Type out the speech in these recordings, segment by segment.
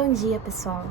Bom dia, pessoal.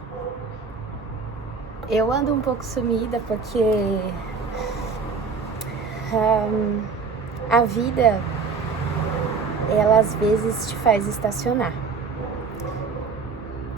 Eu ando um pouco sumida porque a vida, ela às vezes te faz estacionar.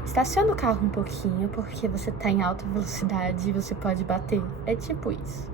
Estaciona o carro um pouquinho porque você tá em alta velocidade e você pode bater. É tipo isso.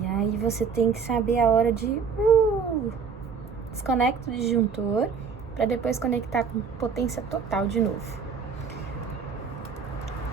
E aí você tem que saber a hora de desconecta o disjuntor para depois conectar com potência total de novo.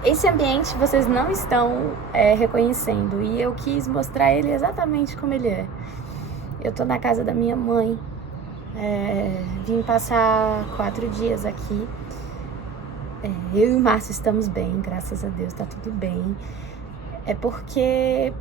Esse ambiente vocês não estão reconhecendo e eu quis mostrar ele exatamente como ele é. Eu tô na casa da minha mãe, vim passar 4 dias aqui. Eu e o Márcio estamos bem, graças a Deus, tá tudo bem. É porque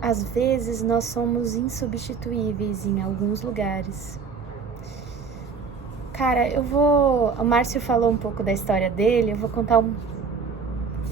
às vezes nós somos insubstituíveis em alguns lugares. Cara, o Márcio falou um pouco da história dele, eu vou contar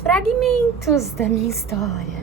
fragmentos da minha história.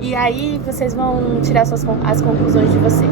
E aí vocês vão tirar as conclusões de vocês.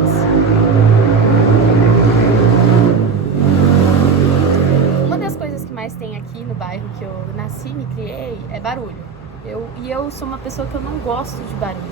Uma das coisas que mais tem aqui no bairro que eu nasci e me criei é barulho. Eu sou uma pessoa que eu não gosto de barulho.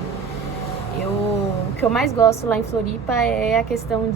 O que eu mais gosto lá em Floripa é a questão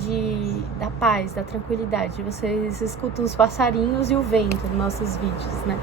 da paz, da tranquilidade. Vocês escutam os passarinhos e o vento nos nossos vídeos, né?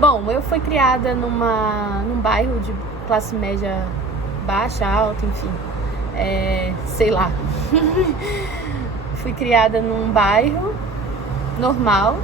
Bom, eu fui criada num bairro de classe média baixa, alta, enfim, sei lá. Fui criada num bairro normal,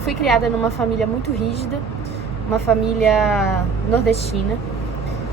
fui criada numa família muito rígida, uma família nordestina,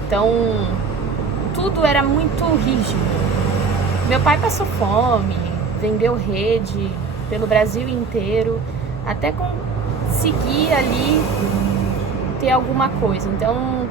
então tudo era muito rígido. Meu pai passou fome, vendeu rede pelo Brasil inteiro, até conseguir ali ter alguma coisa. Então,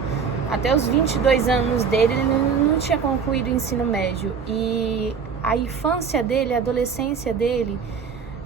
até os 22 anos dele, ele não tinha concluído o ensino médio. E a infância dele, a adolescência dele,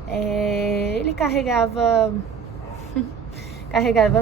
ele carregava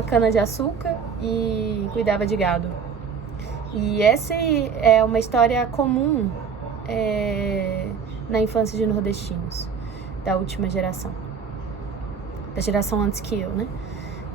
cana de açúcar e cuidava de gado. E essa é uma história comum na infância de nordestinos, da última geração. Da geração antes que eu, né?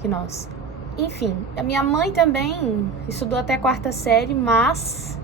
Que nós. Enfim, a minha mãe também estudou até a 4ª série, mas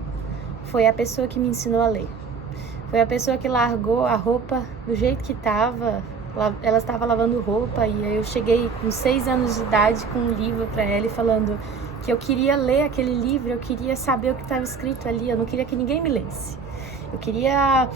foi a pessoa que me ensinou a ler. Foi a pessoa que largou a roupa do jeito que estava. Ela estava lavando roupa e aí eu cheguei com 6 anos de idade com um livro para ela e falando que eu queria ler aquele livro, eu queria saber o que estava escrito ali, eu não queria que ninguém me lesse. Eu queria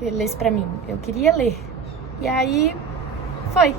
lesse para mim, eu queria ler. E aí foi.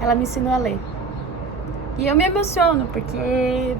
Ela me ensinou a ler. E eu me emociono, porque é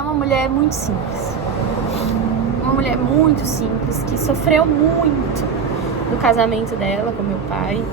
uma mulher muito simples. Uma mulher muito simples, que sofreu muito no casamento dela com meu pai.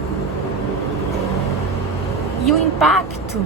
E o impacto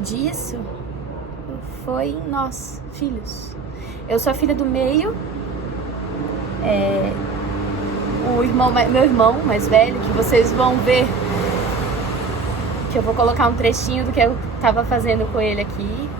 disso foi em nós, filhos. Eu sou a filha do meio. Meu irmão mais velho, que vocês vão ver, que eu vou colocar um trechinho do que eu tava fazendo com ele aqui.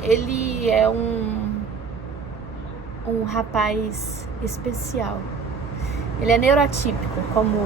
Ele é um rapaz especial. Ele é neuroatípico, como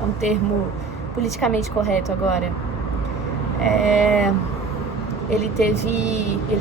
é um termo politicamente correto agora. Ele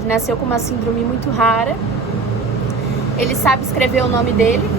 nasceu com uma síndrome muito rara. Ele sabe escrever o nome dele.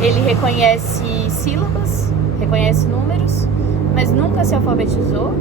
Ele reconhece sílabas, reconhece números, mas nunca se alfabetizou,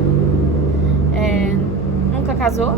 nunca casou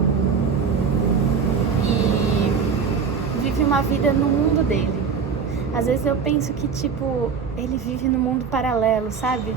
e vive uma vida no mundo dele. Às vezes eu penso que, ele vive no mundo paralelo, sabe?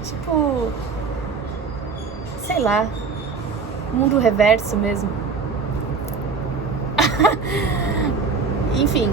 Sei lá, mundo reverso mesmo. Enfim.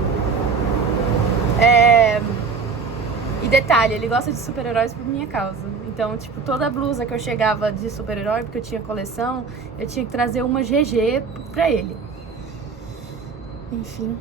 E detalhe, ele gosta de super-heróis por minha causa. Então, toda blusa que eu chegava de super-herói, porque eu tinha coleção, eu tinha que trazer uma GG pra ele. Enfim.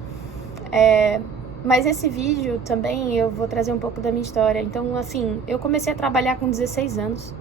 Mas esse vídeo também eu vou trazer um pouco da minha história. Então, assim, eu comecei a trabalhar com 16 anos.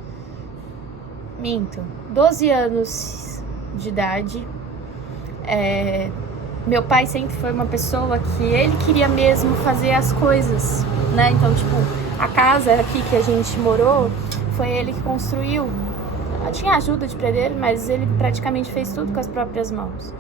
Minto. 12 anos de idade. Meu pai sempre foi uma pessoa que ele queria mesmo fazer as coisas, né? Então, a casa aqui que a gente morou foi ele que construiu. Tinha ajuda de pedreiro, mas ele praticamente fez tudo com as próprias mãos.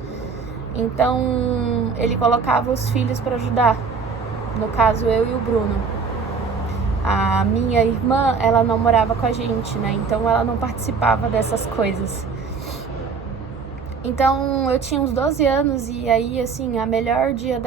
Então, ele colocava os filhos para ajudar. No caso, eu e o Bruno. A minha irmã, ela não morava com a gente, né? Então, ela não participava dessas coisas. Então, eu tinha uns 12 anos e aí, assim, o melhor dia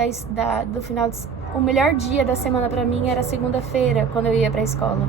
da semana pra mim era segunda-feira, quando eu ia pra escola.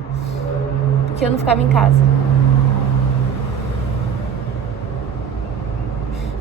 Porque eu não ficava em casa.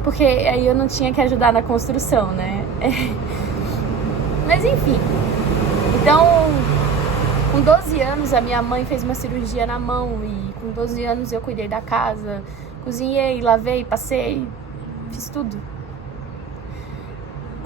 Porque aí eu não tinha que ajudar na construção, né? Mas enfim. Então, com 12 anos, a minha mãe fez uma cirurgia na mão. E com 12 anos eu cuidei da casa. Cozinhei, lavei, passei, fiz tudo.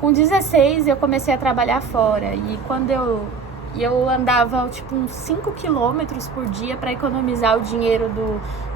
Com 16 eu comecei a trabalhar fora. E quando eu andava tipo uns 5 quilômetros por dia para economizar o dinheiro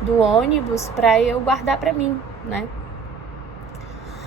do ônibus para eu guardar para mim, né?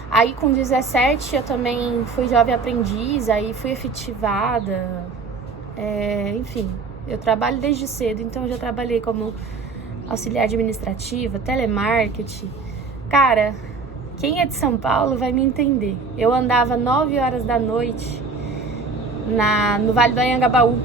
Aí com 17 eu também fui jovem aprendiz, aí fui efetivada, enfim, eu trabalho desde cedo, então eu já trabalhei como auxiliar administrativa, telemarketing. Cara, quem é de São Paulo vai me entender. Eu andava 9 horas da noite no Vale do Anhangabaú.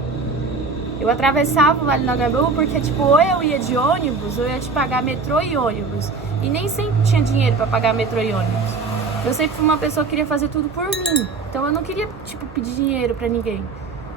Eu atravessava o Vale do Anhangabaú porque, tipo, ou eu ia de ônibus ou eu ia te pagar metrô e ônibus. E nem sempre tinha dinheiro pra pagar metrô e ônibus. Eu sempre fui uma pessoa que queria fazer tudo por mim. Então eu não queria, tipo, pedir dinheiro pra ninguém,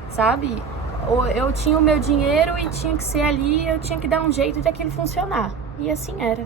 sabe? Ou eu tinha o meu dinheiro e tinha que ser ali, eu tinha que dar um jeito de aquilo funcionar. E assim era.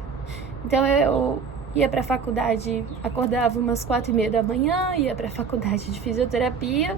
Então eu ia pra faculdade, acordava umas 4h30 da manhã, ia pra faculdade de fisioterapia.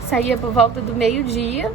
Saía por volta do meio-dia,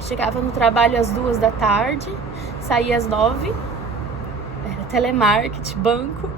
chegava no trabalho às 2 da tarde, saía às 9. Era telemarketing, banco.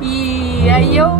E aí eu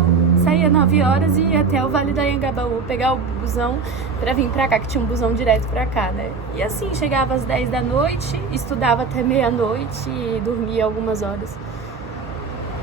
saía 9 horas e ia até o Vale do Anhangabaú pegar o busão pra vir pra cá, que tinha um busão direto pra cá, né? E assim, chegava às 10 da noite, estudava até meia-noite e dormia algumas horas.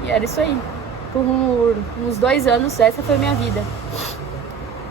E era isso aí. Por uns 2 anos, essa foi a minha vida.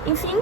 Enfim,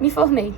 me formei,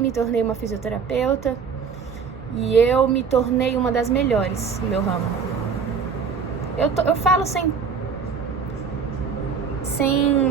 me tornei uma fisioterapeuta e eu me tornei uma das melhores no meu ramo. Eu falo sem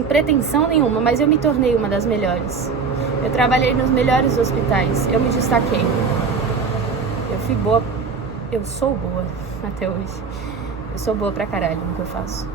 pretensão nenhuma, mas eu me tornei uma das melhores. Eu trabalhei nos melhores hospitais, eu me destaquei. Eu fui boa, eu sou boa até hoje. Eu sou boa pra caralho no que eu faço.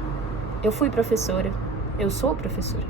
Eu fui professora, eu sou professora.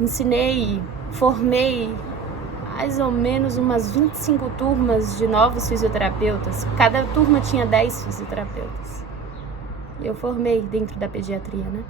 Ensinei, formei mais ou menos umas 25 turmas de novos fisioterapeutas. Cada turma tinha 10 fisioterapeutas. Eu formei dentro da pediatria, né?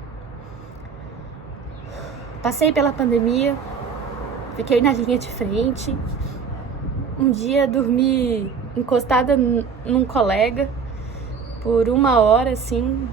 Passei pela pandemia, fiquei na linha de frente. Um dia dormi encostada num colega por 1 hora, assim.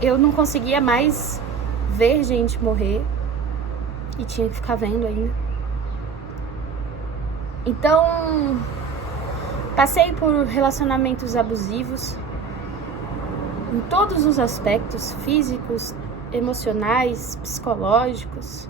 Eu não conseguia mais ver gente morrer e tinha que ficar vendo ainda. Então, passei por relacionamentos abusivos em todos os aspectos, físicos, emocionais, psicológicos.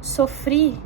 Sofri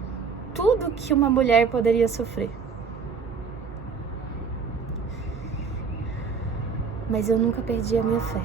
tudo que uma mulher poderia sofrer. Mas eu nunca perdi a minha fé.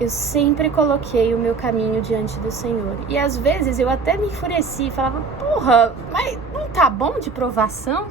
Eu sempre coloquei o meu caminho diante do Senhor. E às vezes eu até me enfureci e falava, porra, mas não tá bom de provação?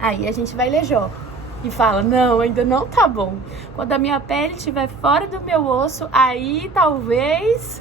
Aí a gente vai ler Jó e fala, não, ainda não tá bom. Quando a minha pele estiver fora do meu osso, aí talvez...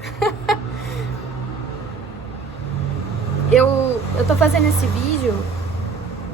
Eu tô fazendo esse vídeo,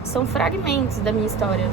são fragmentos da minha história,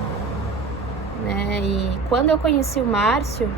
né? E quando eu conheci o Márcio,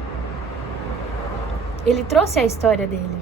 ele trouxe a história dele.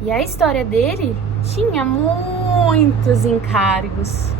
E a história dele tinha muitos encargos.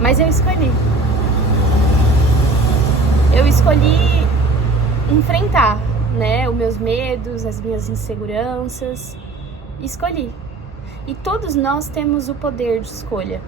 Mas eu escolhi. Eu escolhi enfrentar, né, os meus medos, as minhas inseguranças. Escolhi. E todos nós temos o poder de escolha.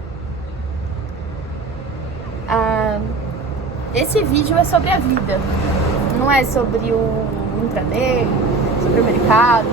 Esse vídeo é sobre a vida, não é sobre o intraday, sobre o mercado,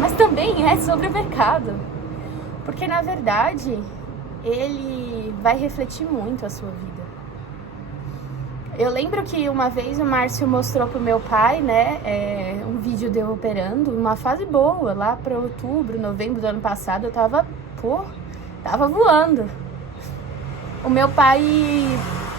mas também é sobre o mercado, porque na verdade ele vai refletir muito a sua vida. Eu lembro que uma vez o Márcio mostrou pro meu pai, né, um vídeo de eu operando, uma fase boa, lá para outubro, novembro do ano passado, eu tava voando. O meu pai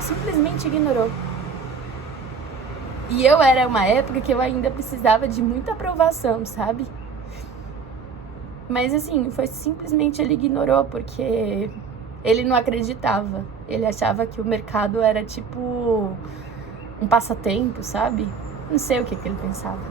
simplesmente ignorou. E eu era uma época que eu ainda precisava de muita aprovação, sabe? Mas assim, foi simplesmente ele ignorou, porque ele não acreditava. Ele achava que o mercado era tipo um passatempo, sabe? Não sei o que ele pensava.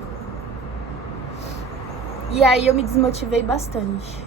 E aí eu me desmotivei bastante.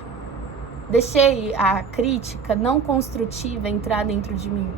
Deixei a crítica não construtiva entrar dentro de mim.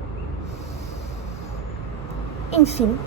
Enfim,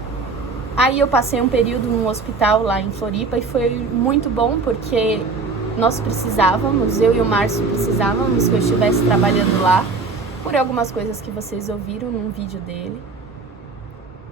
aí eu passei um período num hospital lá em Floripa e foi muito bom porque nós precisávamos, eu e o Márcio precisávamos que eu estivesse trabalhando lá por algumas coisas que vocês ouviram num vídeo dele.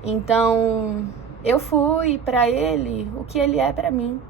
Então, eu fui pra ele o que ele é pra mim.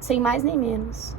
Sem mais nem menos.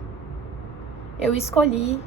Eu escolhi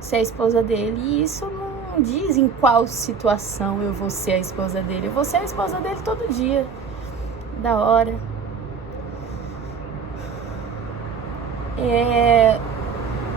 ser a esposa dele e isso não diz em qual situação eu vou ser a esposa dele. Eu vou ser a esposa dele todo dia. Da hora.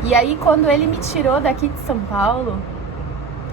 E aí, quando ele me tirou daqui de São Paulo,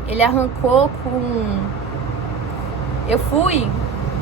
ele arrancou com... Eu fui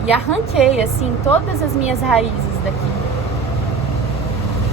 e arranquei, assim, todas as minhas raízes daqui.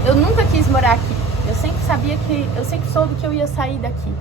Eu nunca quis morar aqui. Eu sempre soube que eu ia sair daqui.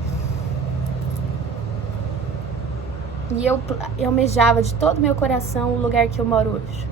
E eu almejava de todo o meu coração o lugar que eu moro hoje.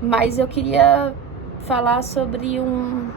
Mas eu queria falar sobre um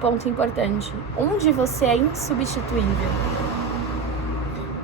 ponto importante. Onde você é insubstituível.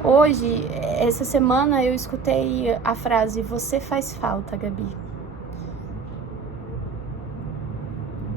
Hoje, essa semana, eu escutei a frase: você faz falta, Gabi.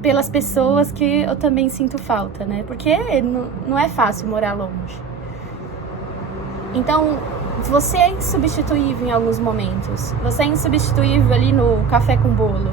Pelas pessoas que eu também sinto falta, né? Porque não é fácil morar longe. Então, você é insubstituível em alguns momentos. Você é insubstituível ali no café com bolo.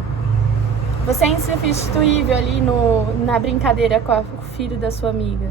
Você é insubstituível ali na brincadeira com o filho da sua amiga.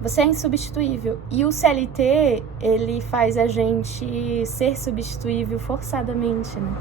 Você é insubstituível. E o CLT, ele faz a gente ser substituível forçadamente, né?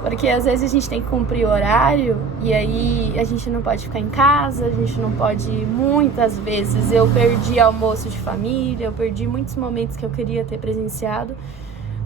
Porque às vezes a gente tem que cumprir o horário e aí a gente não pode ficar em casa, a gente não pode ir. Muitas vezes eu perdi almoço de família, eu perdi muitos momentos que eu queria ter presenciado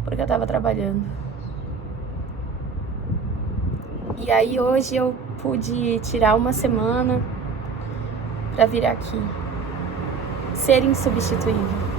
porque eu tava trabalhando. E aí hoje eu pude tirar uma semana pra vir aqui. Ser insubstituível.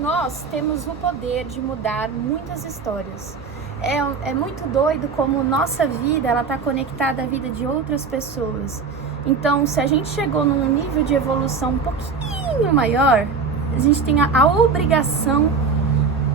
Nós temos o poder de mudar muitas histórias. É muito doido como nossa vida ela está conectada à vida de outras pessoas. Então, se a gente chegou num nível de evolução um pouquinho maior, a gente tem a obrigação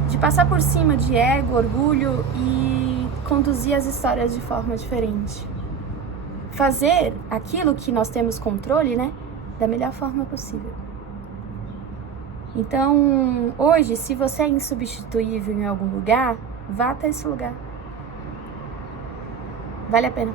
de passar por cima de ego, orgulho e conduzir as histórias de forma diferente. Fazer aquilo que nós temos controle, né, da melhor forma possível. Então, hoje, se você é insubstituível em algum lugar, vá até esse lugar. Vale a pena.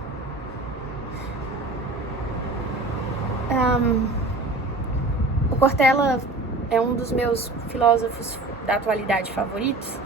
O Cortella é um dos meus filósofos da atualidade favoritos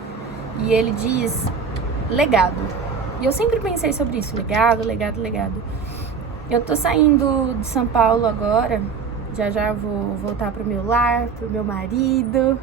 e ele diz legado. E eu sempre pensei sobre isso, legado. Eu tô saindo de São Paulo agora. Já vou voltar pro meu lar, pro meu marido.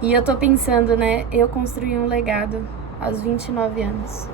E eu tô pensando, né? Eu construí um legado aos 29 anos.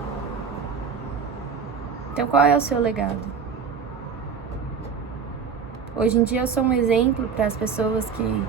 Então, qual é o seu legado? Hoje em dia eu sou um exemplo para as pessoas que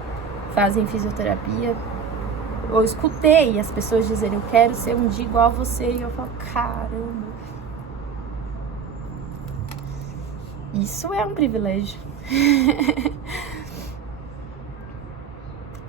fazem fisioterapia. Eu escutei as pessoas dizerem: eu quero ser um dia igual a você. E eu falo: caramba. Isso é um privilégio.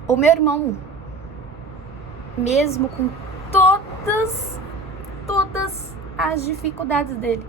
O meu irmão, mesmo com todas todas as dificuldades dele.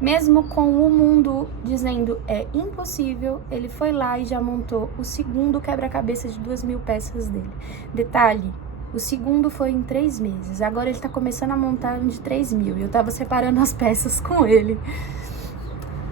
Mesmo com o mundo dizendo é impossível, ele foi lá e já montou o segundo quebra-cabeça de 2.000 peças dele. Detalhe, o segundo foi em 3 meses. Agora ele tá começando a montar um de 3.000. E eu tava separando as peças com ele.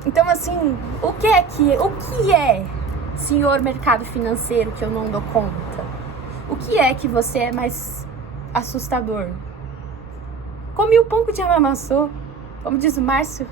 Então, assim, o que é, senhor mercado financeiro, que eu não dou conta? O que é que você é mais assustador? Comi o pão que o diabo amassou. Como diz o Márcio,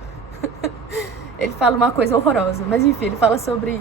ele fala uma coisa horrorosa. Mas enfim, ele fala sobre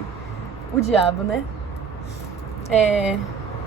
o diabo, né?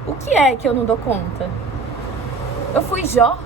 O que é que eu não dou conta? Eu fui Jó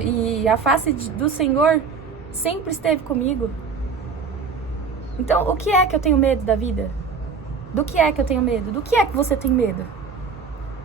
e a face do Senhor sempre esteve comigo. Então, o que é que eu tenho medo da vida? Do que é que eu tenho medo? Do que é que você tem medo?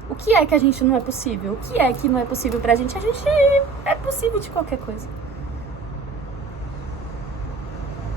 O que é que a gente não é possível? O que é que não é possível pra gente? A gente é possível de qualquer coisa.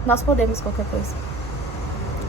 Nós podemos qualquer coisa.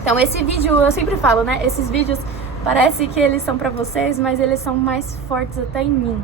Então, esse vídeo, eu sempre falo, né? Esses vídeos parece que eles são pra vocês, mas eles são mais fortes até em mim.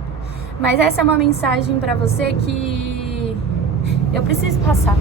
Mas essa é uma mensagem pra você que eu preciso passar.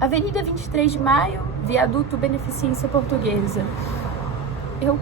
Avenida 23 de Maio, Viaduto Beneficência Portuguesa. Eu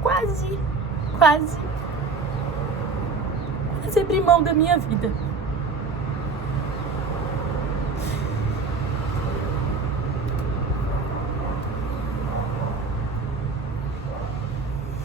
quase abri mão da minha vida.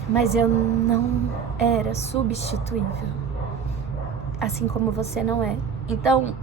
Mas eu não era substituível. Assim como você não é. Então,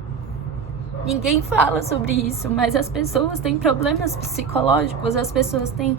ninguém fala sobre isso, mas as pessoas têm problemas psicológicos, as pessoas têm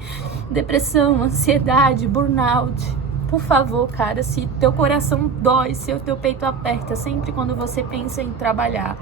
depressão, ansiedade, burnout. Por favor, cara, se teu coração dói, se o teu peito aperta sempre quando você pensa em trabalhar,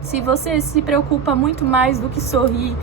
se você se preocupa muito mais do que sorrir,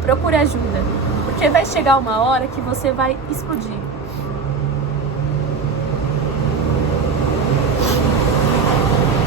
procure ajuda. Porque vai chegar uma hora que você vai explodir.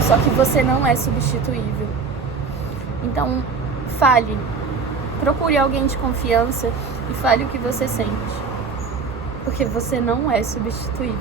Só que você não é substituível. Então, fale. Procure alguém de confiança e fale o que você sente. Porque você não é substituível.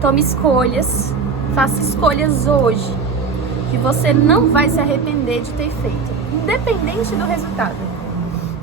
Tome escolhas. Faça escolhas hoje. Que você não vai se arrepender de ter feito. Independente do resultado.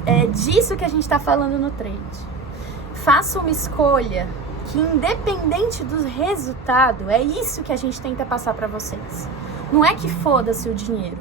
É disso que a gente está falando no trade. Faça uma escolha que, independente do resultado, é isso que a gente tenta passar para vocês. Não é que foda-se o dinheiro.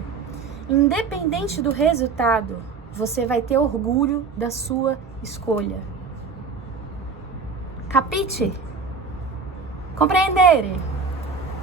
Independente do resultado, você vai ter orgulho da sua escolha. Capite? Compreendere?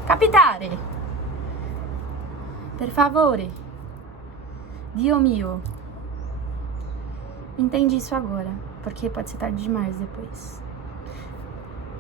Capitare? Per favore? Dio mio. Entende isso agora, porque pode ser tarde demais depois.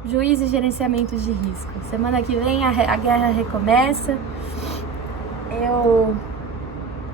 Juízo e gerenciamento de risco. Semana que vem a guerra recomeça. Eu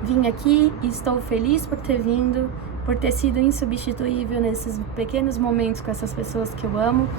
vim aqui e estou feliz por ter vindo, por ter sido insubstituível nesses pequenos momentos com essas pessoas que eu amo.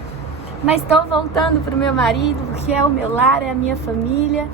Mas estou voltando pro meu marido, que é o meu lar, é a minha família.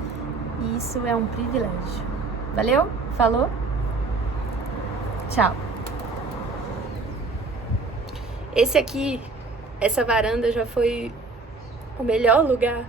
E isso é um privilégio. Valeu? Falou? Tchau. Esse aqui, essa varanda já foi o melhor lugar.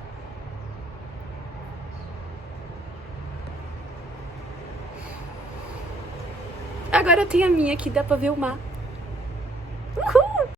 Agora tem a minha que dá pra ver o mar. Uhul!